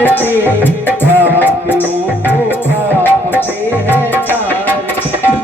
करते पापियों को आपसे है प्यार।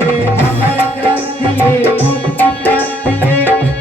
ये अमर ग्रंथ ये मुक्त ग्रंथ ये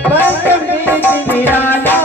परमेश निराला।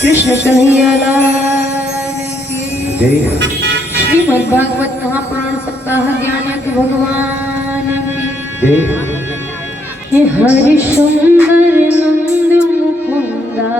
कृष्ण कन्हैया लाल की जय। श्रीमद् भागवत महापुराण सप्ताह ज्ञान भगवान की जय। ये हरि सुंदर नंद मुकुंदा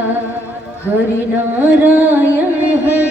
हरि नारायण हरि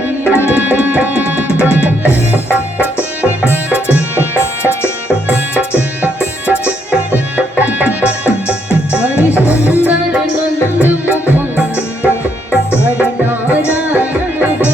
हरि सुंदर नंद मुकुंदा हरि नारायण हरि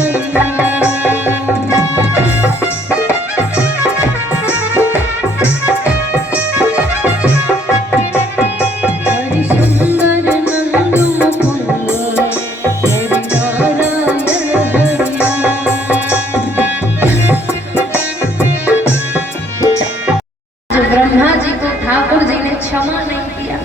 ब्रह्मा जी को ठाकुर जी ने क्षमा नहीं किया।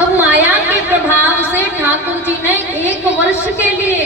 अब माया के प्रभाव से ठाकुर जी ने 1 वर्ष के लिए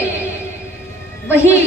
वही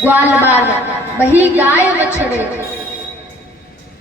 ग्वाल बाल वही गाय बछड़े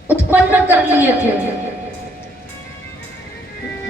उत्पन्न कर लिए थे।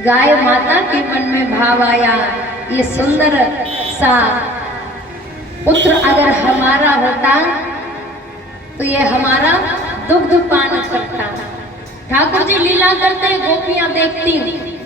गाय माता के मन में भाव आया, ये सुंदर सा पुत्र अगर हमारा होता तो ये हमारा दुग्ध पान करता। ठाकुर जी लीला करते, गोपियां देखती,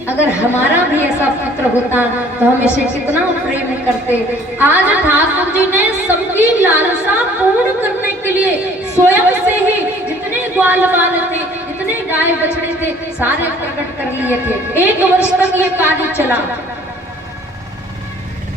अगर हमारा भी ऐसा पुत्र होता तो हम इसे कितना प्रेम करते। आज ठाकुर जी ने सबकी लालसा पूर्ण करने के लिए स्वयं से ही जितने ग्वाल बाल थे, जितने गाय बछड़े थे, सारे प्रकट कर लिए थे। 1 वर्ष तक ये कार्य चला।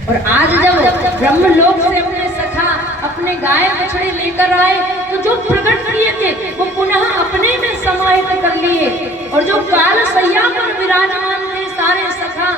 और आज जब ब्रह्मलोक से अपने सखा अपने गाय बछड़े लेकर आए तो जो प्रकट किए थे वो पुनः अपने में समाहित कर लिए। और जो काल सैया पर विराजमान थे सारे सखा,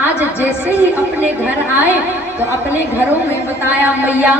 आज जैसे ही अपने घर आए तो अपने घरों में बताया, मैया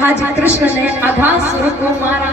आज कृष्ण ने अघासुर को मारा।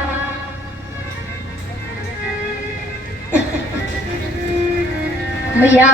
मैया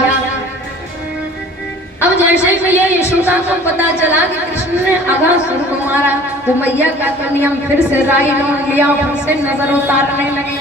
अब जैसे मैया यशोदा को पता चला कि कृष्ण ने अघासुर को मारा तो मैया का तो नियम फिर से राई नोट लिया, फिर से नजर उतारने लगे।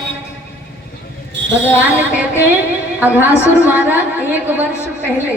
भगवान कहते हैं अघासुर मारा 1 वर्ष पहले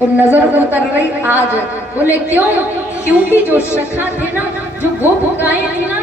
और नजर उतर रही आज। बोले क्यों? क्योंकि जो सखा थे ना, जो गोपिकाएं थी ना,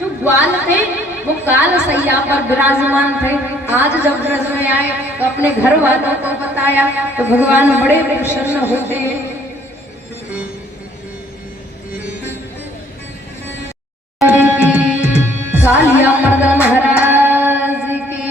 जो ग्वाल थे, वो काल सैया पर विराजमान थे। आज जब ब्रज में आए तो अपने घर वालों को बताया तो भगवान बड़े प्रसन्न होते हैं। कालिया मर्दन महाराज की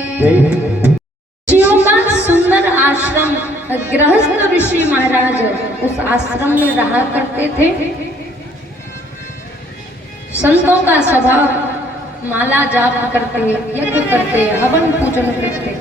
ऋषियों का सुंदर आश्रम, गृहस्थ ऋषि महाराज उस आश्रम में रहा करते थे। संतों का स्वभाव माला जाप करते, यज्ञ करते, हवन पूजन करते।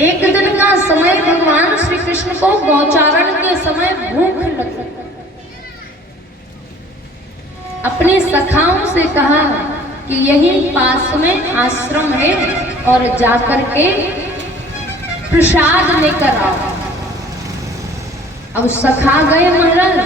एक दिन का समय भगवान श्री कृष्ण को गौचारण के समय भूख लगी। अपने सखाओं से कहा कि यहीं पास में आश्रम है और जाकर के प्रसाद लेकर आओ। अब सखा गए महाराज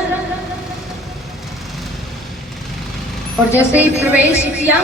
और जैसे ही प्रवेश किया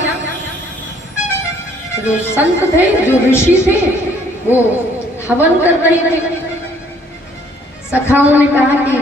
जो संत थे, जो ऋषि थे, वो हवन कर रहे थे। सखाओं ने कहा कि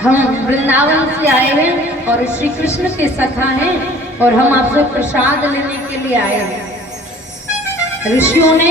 हम वृंदावन से आए हैं और श्री कृष्ण के सखा हैं और हम आपसे प्रसाद लेने के लिए आए हैं। ऋषियों ने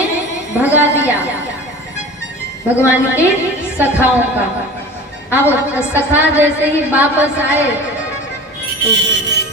भगा दिया भगवान के सखाओं का। अब सखा जैसे ही वापस आए तो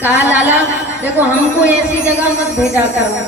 कहा, लाला देखो हमको ऐसी जगह मत भेजा करो,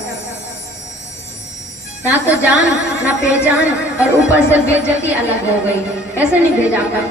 ना तो जान ना पहचान और ऊपर से बेइज्जती अलग हो गई, ऐसे नहीं भेजा कर।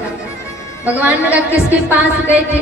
भगवान ने कहा किसके पास गए थे?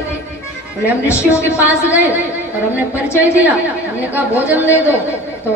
बोले हम ऋषियों के पास गए और हमने परिचय दिया, हमने कहा भोजन दे दो तो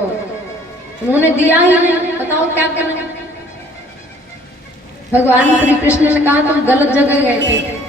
उन्होंने दिया ही नहीं, बताओ क्या करें। भगवान श्री कृष्ण ने कहा तुम गलत जगह गए थे,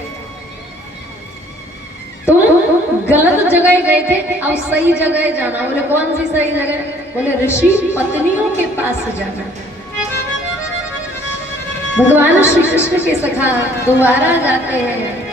तुम गलत जगह गए थे, अब सही जगह जाना। बोले कौन सी सही जगह? बोले ऋषि पत्नियों के पास जाना। भगवान श्री कृष्ण के सखा दोबारा जाते हैं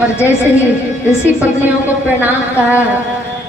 और जैसे ही ऋषि पत्नियों को प्रणाम कहा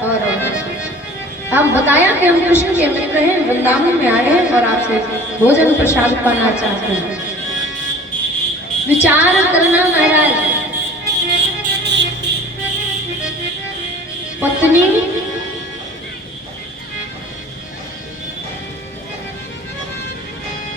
और हम बताया कि हम कृष्ण के मित्र हैं, वृंदावन में आए हैं और आपसे भोजन प्रसाद पाना चाहते हैं। विचार करना महाराज, पत्नी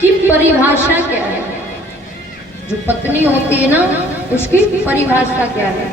की परिभाषा क्या है? जो पत्नी होती है ना, उसकी परिभाषा क्या है?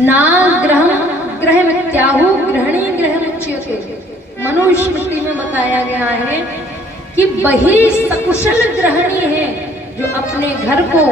ना ग्रह मित्याहु ग्रहणी ग्रह मुच्यते। मनुस्मृति में बताया गया है कि वही सकुशल गृहिणी है जो अपने घर को,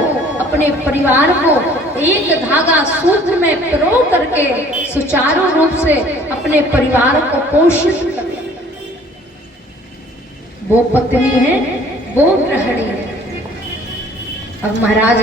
अपने परिवार को एक धागा सूत्र में पिरो करके सुचारू रूप से अपने परिवार को पोषित करे। वो पत्नी है, वो गृहिणी है। अब महाराज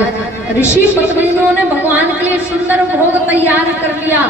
ऋषि पत्नियों ने भगवान के लिए सुंदर भोग तैयार कर लिया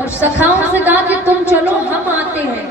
और सखाओं से कहा कि तुम चलो, हम आते हैं।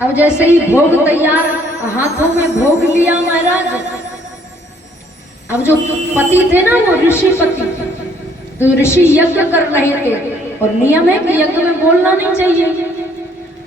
अब जैसे ही भोग तैयार, हाथों में भोग लिया महाराज, अब जो पति थे ना, वो ऋषि पति, तो ऋषि यज्ञ कर रहे थे और नियम है कि यज्ञ में बोलना नहीं चाहिए।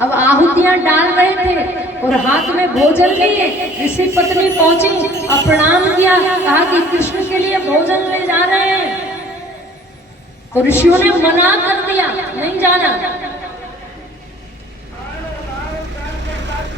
अब आहुतियां डाल रहे थे और हाथ में भोजन लिए। ऋषि पत्नी पहुंची और प्रणाम किया, कहा कि कृष्ण के लिए भोजन ले जा रहे हैं। तो ऋषियों ने मना कर दिया, नहीं जाना।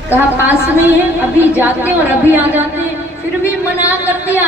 कहा पास में है, अभी जाते और अभी आ जाते, फिर भी मना कर दिया।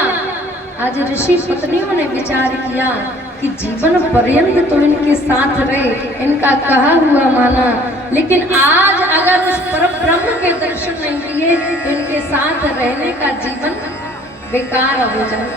आज ऋषि पत्नियों ने विचार किया कि जीवन पर्यंत तो इनके साथ रहे, इनका कहा हुआ माना, लेकिन आज अगर उस परब्रह्म के दर्शन नहीं किए तो इनके साथ रहने का जीवन बेकार हो जाए।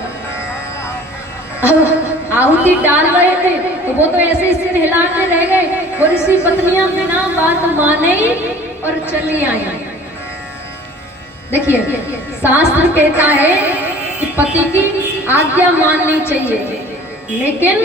आहुति डाल रहे थे तो वो तो ऐसे ही सिर हिलाते रह गए, और ऋषि पत्नियां बिना बात माने और चली आई। देखिए, शास्त्र कहता है कि पति की आज्ञा माननी चाहिए, लेकिन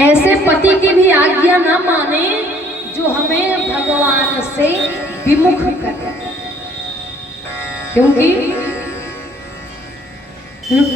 ऐसे पति की भी आज्ञा ना माने जो हमें भगवान से विमुख करे। क्योंकि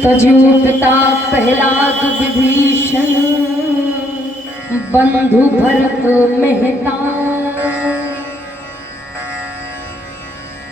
तजो पिता प्रहलाद विभीषण बंधु भरत मेहता।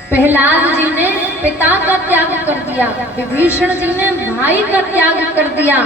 प्रहलाद जी ने पिता का त्याग कर दिया, विभीषण जी ने भाई का त्याग कर दिया,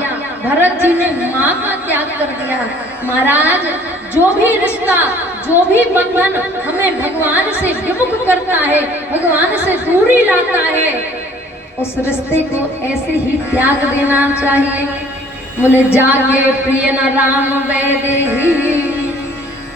भरत जी ने माँ का त्याग कर दिया। महाराज, जो भी रिश्ता, जो भी बंधन हमें भगवान से विमुख करता है, भगवान से दूरी लाता है, उस रिश्ते को ऐसे ही त्याग देना चाहिए। बोले जागे प्रिय न राम वैदेही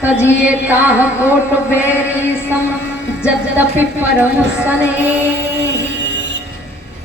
तजिए ताह कोट बेरी सम जद्यपि परम स्नेही।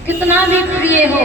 कितना भी प्रिय हो,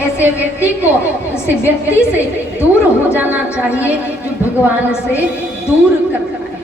ऐसे व्यक्ति को, इस व्यक्ति से दूर हो जाना चाहिए जो भगवान से दूर करता है।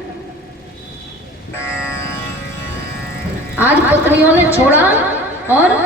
आज पत्नियों ने छोड़ा और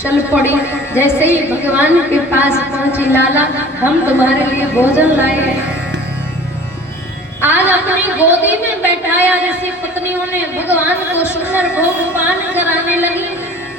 चल पड़ी। जैसे ही भगवान के पास पहुंची, लाला हम तुम्हारे लिए भोजन लाए हैं। आज अपनी गोदी में बैठाया ऋषि पत्नियों ने, भगवान को सुंदर भोग पान कराने लगी।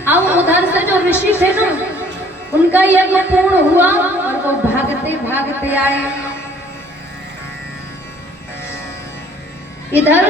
अब उधर से जो ऋषि थे ना, उनका यज्ञ पूर्ण हुआ और वो भागते भागते आए। इधर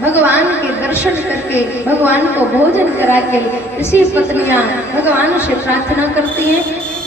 भगवान के दर्शन करके, भगवान को भोजन करा के ऋषि पत्नियां भगवान से प्रार्थना करती हैं।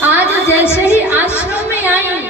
आज जैसे ही आश्रम में आई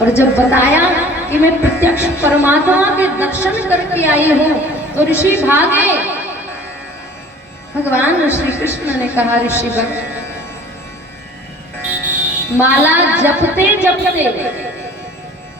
और जब बताया कि मैं प्रत्यक्ष परमात्मा के दर्शन करके आई हूं, तो ऋषि भागे। भगवान श्री कृष्ण ने कहा, ऋषिवर माला जपते जपते,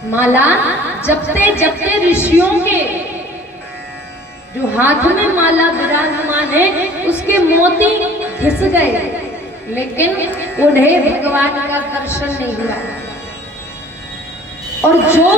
माला जपते जपते ऋषियों के जो हाथ में माला विराजमान है, उसके मोती घिस गए, लेकिन उन्हें भगवान का दर्शन नहीं हुआ। और जो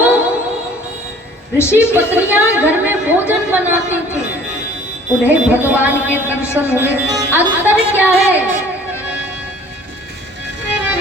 ऋषि पत्नियां घर में भोजन बनाती थी, उन्हें भगवान के दर्शन हुए। अंतर क्या है?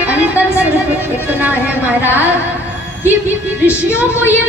अंतर सिर्फ इतना है महाराज कि ऋषियों को ये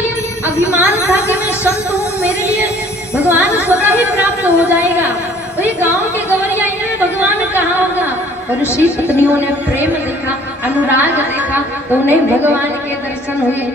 अभिमान था कि मैं संत हूँ, मेरे लिए भगवान स्वतः ही प्राप्त हो जाएगा। तो ये गांव के गवरिया इन्हें भगवान कहाँ होगा। और ऋषि पत्नियों ने प्रेम देखा, अनुराग देखा, तो उन्हें भगवान के दर्शन हुए।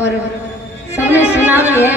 और सबने सुना भी है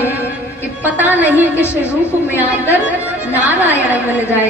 कि पता नहीं किस रूप में आकर नारायण मिल जाए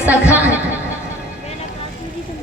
सखा है।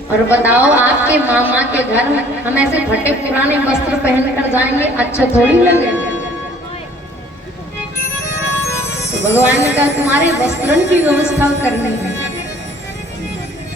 और बताओ आपके मामा के घर हम ऐसे फटे पुराने वस्त्र पहनकर जाएंगे, अच्छा थोड़ी लगेगा। तो भगवान ने कहा तुम्हारे वस्त्रन की व्यवस्था करनी है।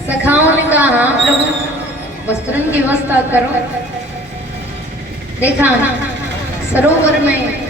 सखाओं ने कहा हाँ प्रभु वस्त्रन की व्यवस्था करो। देखा सरोवर में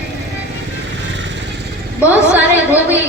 बहुत सारे धोबी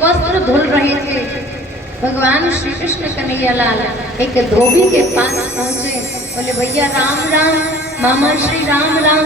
वस्त्र धुल रहे थे। भगवान श्री कृष्ण कन्हैया लाल एक धोबी के पास पहुंचे, बोले भैया राम राम, मामा श्री राम राम।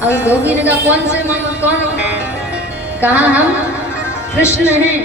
और धोबी ने कहा कौन से मामा, कौन हो? कहा हम कृष्ण हैं।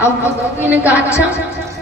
अब धोबी ने कहा अच्छा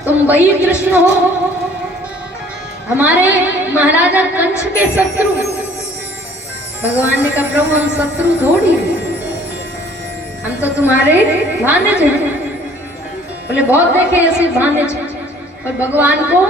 तुम वही कृष्ण हो, हमारे महाराजा कंस के शत्रु। भगवान ने कहा प्रभु हम शत्रु थोड़ी, हम तो तुम्हारे भानेज हैं। बोले बहुत देखे ऐसे भानेज, और भगवान को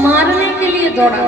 मारने के लिए दौड़ा।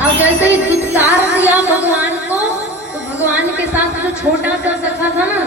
अब जैसे ही दुत्कार दिया भगवान को, तो भगवान के साथ जो छोटा सा सखा था ना,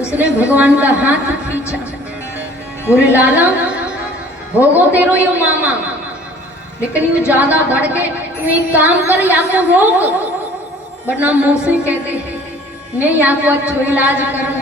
उसने भगवान का हाथ खींचा। बोले लाला भोगो तेरो यो मामा, लेकिन ये ज्यादा बढ़ के तुम एक काम कर, या तो रोक वरना मुंह से कहते मैं या को अच्छो इलाज करूं।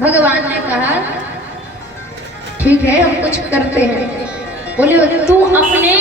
भगवान ने कहा ठीक है हम कुछ करते हैं। बोले तू अपने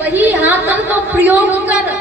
वही हाथन को प्रयोग कर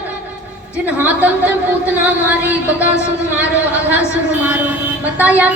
जिन हाथन से पूतना मारी, बकासुर मारो, अघासुर मारो, बता या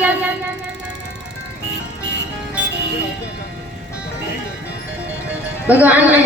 भगवान ने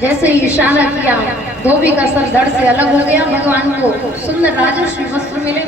जैसे ही इशारा किया, धोबी का सर धड़ से अलग हो गया। भगवान को सुंदर राजर्षि वस्त्र मिले।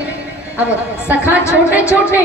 अब सखा छोटे छोटे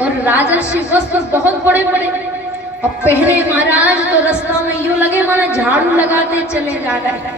और राजर्षि वस्त्र बहुत बड़े बड़े। अब पहने महाराज तो रास्ता में यूं लगे माना झाड़ू लगाते चले जा रहे।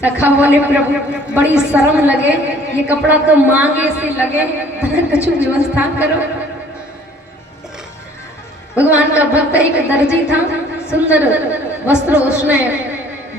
सखा बोले प्रभु बड़ी शर्म लगे, ये कपड़ा तो मांगे से लगे, कुछ व्यवस्था करो। भगवान का भक्त एक दर्जी था, सुंदर वस्त्र उसने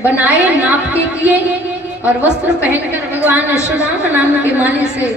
बनाए, नाप के किए, और वस्त्र पहनकर भगवान ने सुदामा नाम के माली से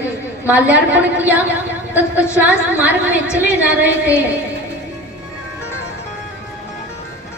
माल्यार्पण किया। तत्पश्चात मार्ग में चले जा रहे थे।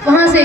वहां से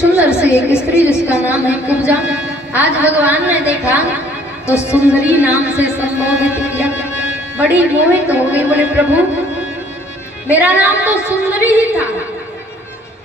सुंदर से एक स्त्री जिसका नाम है कुब्जा, आज भगवान ने देखा तो सुंदरी नाम से संबोधित किया। बड़ी मोहित हो गई। बोले प्रभु मेरा नाम तो सुंदरी ही था,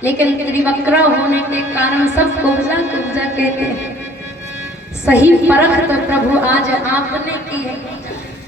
लेकिन त्रिवक्रा होने के कारण सब कुब्जा कुब्जा कहते हैं। सही परख तो प्रभु आज आपने की है।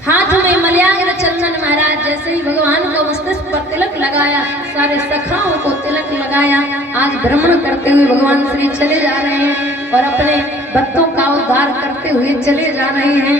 हाथ में मलयाग्र चंदन महाराज जैसे ही भगवान को मस्तिष्क पर तिलक लगाया, सारे सखाओं को तिलक लगाया। आज भ्रमण करते हुए भगवान श्री चले जा रहे हैं और अपने भक्तों का उद्धार करते हुए चले जा रहे हैं।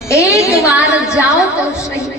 एक बार जाओ तो सही।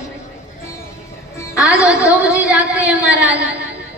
आज उद्धव जी जाते हैं महाराज,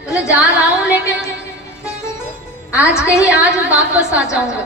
बोले जा रहा हूं लेकिन आज के ही आज वापस आ जाऊंगा।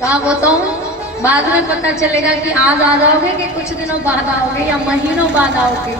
कहा बताऊं, बाद में पता चलेगा कि आज आ जाओगे कि कुछ दिनों बाद आओगे या महीनों बाद आओगे।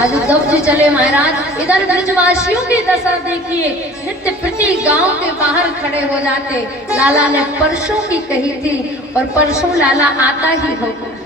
आज उद्धव जी चले महाराज। इधर ब्रजवासियों की दशा देखिए, नित्य प्रति गांव के बाहर खड़े हो जाते। लाला ने परसों की कही थी और परसों लाला आता ही होगा।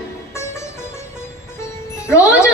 रोज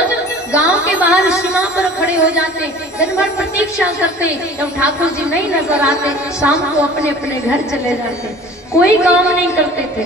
गांव के बाहर सीमा पर खड़े हो जाते, दिन भर प्रतीक्षा करते। जब ठाकुर जी नहीं नजर आते, शाम को अपने अपने घर चले जाते, कोई काम नहीं करते थे।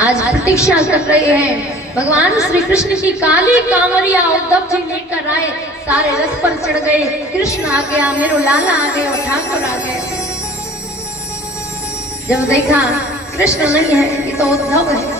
आज प्रतीक्षा कर रहे हैं। भगवान श्री कृष्ण की काली कांवरिया उद्धव जी लेकर आए, सारे रथ पर चढ़ गए। कृष्ण आ गया, मेरो लाला आ गए और ठाकुर आ गए। जब देखा कृष्ण नहीं है, ये तो उद्धव है।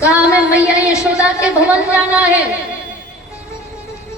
कहा हमें मैया यशोदा के भवन जाना है।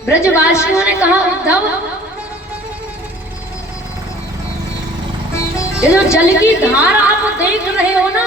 ब्रजवासियों ने कहा उद्धव ये जो जल की धार आप देख रहे हो ना,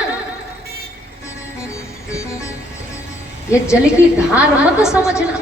ये जल की धार मत समझना,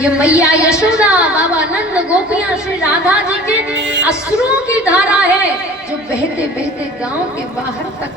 ये मैया यशोदा, बाबा नंद, गोपियां, श्री राधा जी के अश्रुओं की धारा है जो बहते बहते गांव के बाहर तक।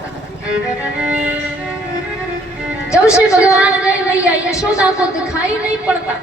जब श्री भगवान गए मैया यशोदा को दिखाई नहीं पड़ता,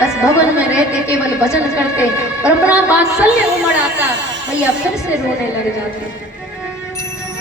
बस भवन में रहते केवल भजन करते और अपना वात्सल्य उमड़ आता, मैया फिर से रोने लग जाते।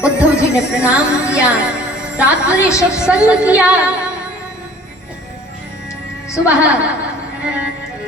उद्धव जी ने प्रणाम किया, रात्रि सत्संग किया। सुबह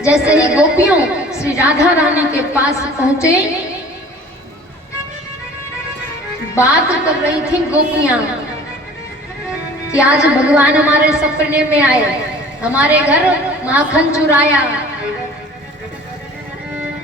जैसे ही गोपियों श्री राधा रानी के पास पहुंचे, बात कर रही थी गोपियां कि आज भगवान हमारे सपने में आए, हमारे घर माखन चुराया।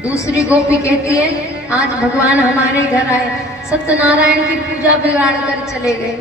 दूसरी गोपी कहती है आज भगवान हमारे घर आए, सत्यनारायण की पूजा बिगाड़ कर चले गए।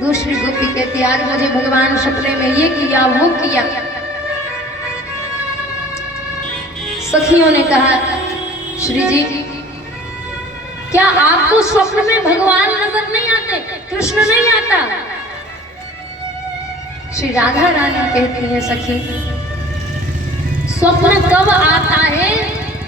दूसरी गोपी कहती है आज मुझे भगवान सपने में ये किया वो किया। सखियों ने कहा श्री जी क्या आपको स्वप्न में भगवान नजर नहीं आते, कृष्ण नहीं आता? श्री राधा रानी कहती है सखी स्वप्न कब आता है?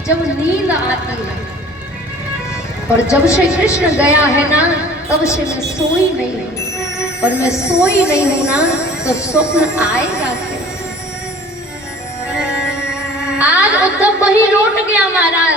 जब नींद आती है, और जब से कृष्ण गया है ना तब से मैं सोई नहीं हूं, और मैं सोई नहीं हूं ना तो स्वप्न आएगा कैसे? आज उद्धव वही लौट गया महाराज,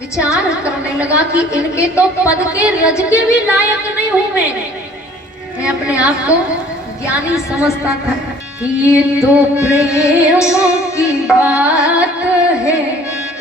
विचार करने लगा कि इनके तो पद के रज के भी लायक नहीं हूं मैं अपने आप को ज्ञानी समझता था। ये तो प्रेम की बात है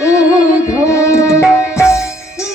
उधो,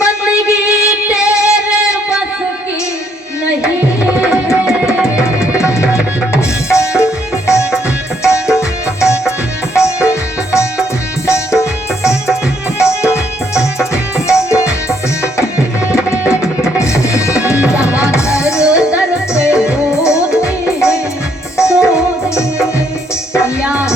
बंदगी तेरे बस की नहीं है।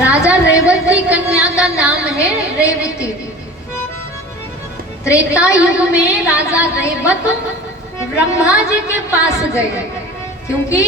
राजा रेवती कन्या का नाम है रेवती। त्रेता युग में राजा रेवत ब्रह्मा जी के पास गए, क्योंकि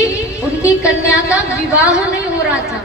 उनकी कन्या का विवाह नहीं हो रहा था।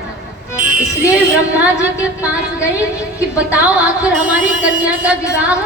इसलिए ब्रह्मा जी के पास गए कि बताओ आखिर हमारी कन्या का विवाह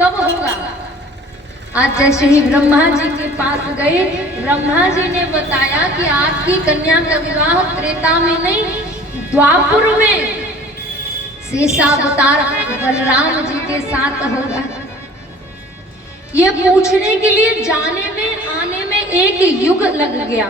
कब होगा। आज जैसे ही ब्रह्मा जी के पास गए, ब्रह्मा जी ने बताया कि आपकी कन्या का विवाह त्रेता में नहीं, द्वापुर में शेषावतार बलराम जी के साथ होगा। ये पूछने के लिए जाने में आने में एक युग लग गया।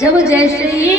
जब जैसे ही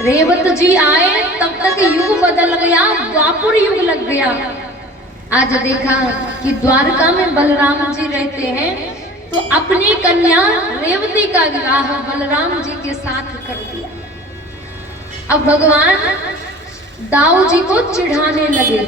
रेवत जी आए तब तक युग बदल गया, द्वापुर युग लग गया। आज देखा कि द्वारका में बलराम जी रहते हैं, तो अपनी कन्या रेवती का विवाह बलराम जी के साथ कर दिया। अब भगवान दाऊ जी को चिढ़ाने लगे।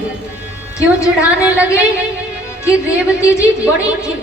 क्यों चिढ़ाने लगे? कि रेवती जी बड़ी थी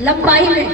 लंबाई में,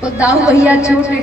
तो दाऊ भैया छोटे।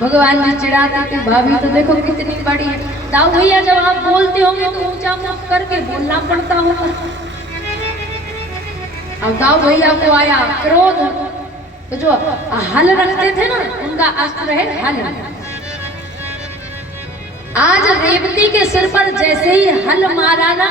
भगवान जी चिढ़ाते थे, भाभी तो देखो कितनी बड़ी है। दाऊ भैया जब आप बोलते होंगे तो ऊंचा मुख करके बोलना पड़ता होगा। अब दाऊ भैया को आया क्रोध, तो जो हल रखते थे ना, उनका अस्त्र है हल। आज रेवती के सिर पर जैसे ही हल मारा ना,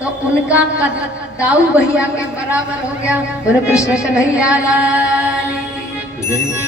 तो उनका कद दाऊ भैया के बराबर हो गया। बोले कृष्ण कन्हैया लाल की।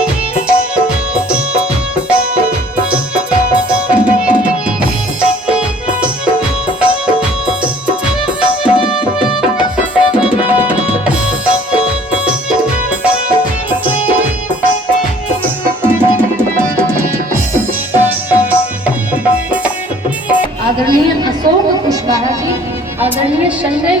आदरणीय अशोक कुशवाहा जी, आदरणीय संजय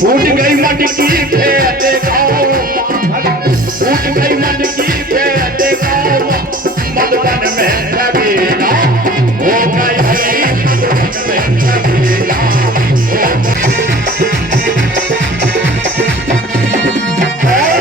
फूट गई मटकी फेंक गाओ फूट गई मटकी फेंक गाओ मधुबन में कबीरा हो गई है मधुबन में कबीरा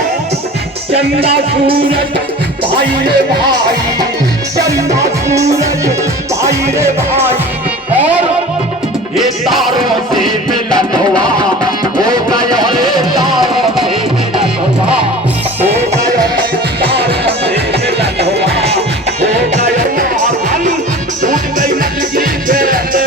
चंदा सूरज भाई रे भाई चंदा सूरज भाई रे भाई और ये तारों से मिलन हुआ हो गया रे तारों से मिलन हुआ हो गया रे तारों से मिलन हुआ हो गया हम टूट गई मटकी फेंक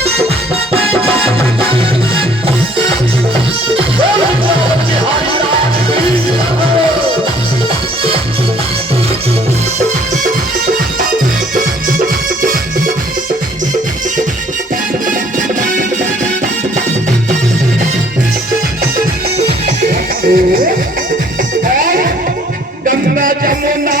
जमुना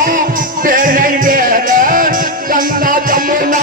पे नहीं बहरे, गंगा जमुना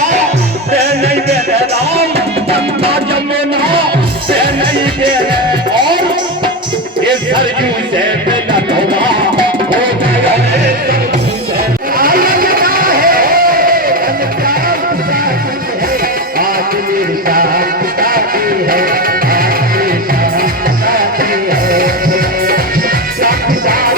पे नहीं बहरे राम, गंगा जमुना पे नहीं बहरे। और ये सरयू से